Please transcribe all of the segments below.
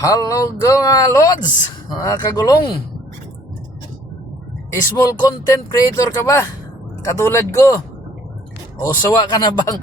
Hello mga lods, mga kagulong. Small content creator ka ba? Katulad ko. O sawa ka na bang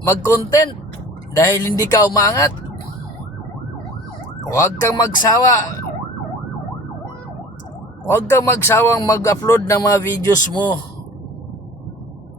mag-content dahil hindi ka umangat? Huwag kang magsawa. Huwag kang magsawang mag-upload ng mga videos mo.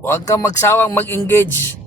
Huwag kang magsawang mag-engage.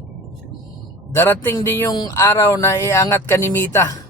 Darating din yung araw na iangat ka ni Mita.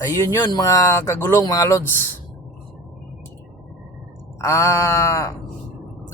Ayun yun mga kagulong, mga lods.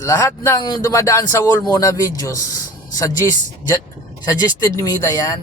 Lahat ng dumadaan sa wall mo na videos suggested ni Mita yan.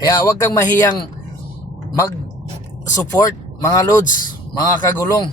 Kaya huwag kang mahiyang mag-support mga lods, mga kagulong.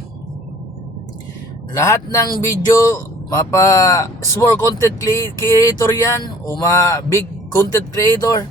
Lahat ng video mapa small content creator yan o big content creator,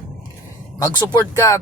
mag-support ka.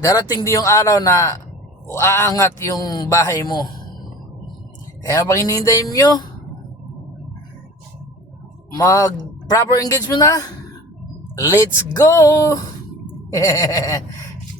Darating din yung araw na aangat yung bahay mo. Kaya pag hinihintay nyo mag proper engagement na, let's go.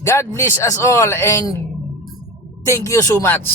God bless us all and thank you so much.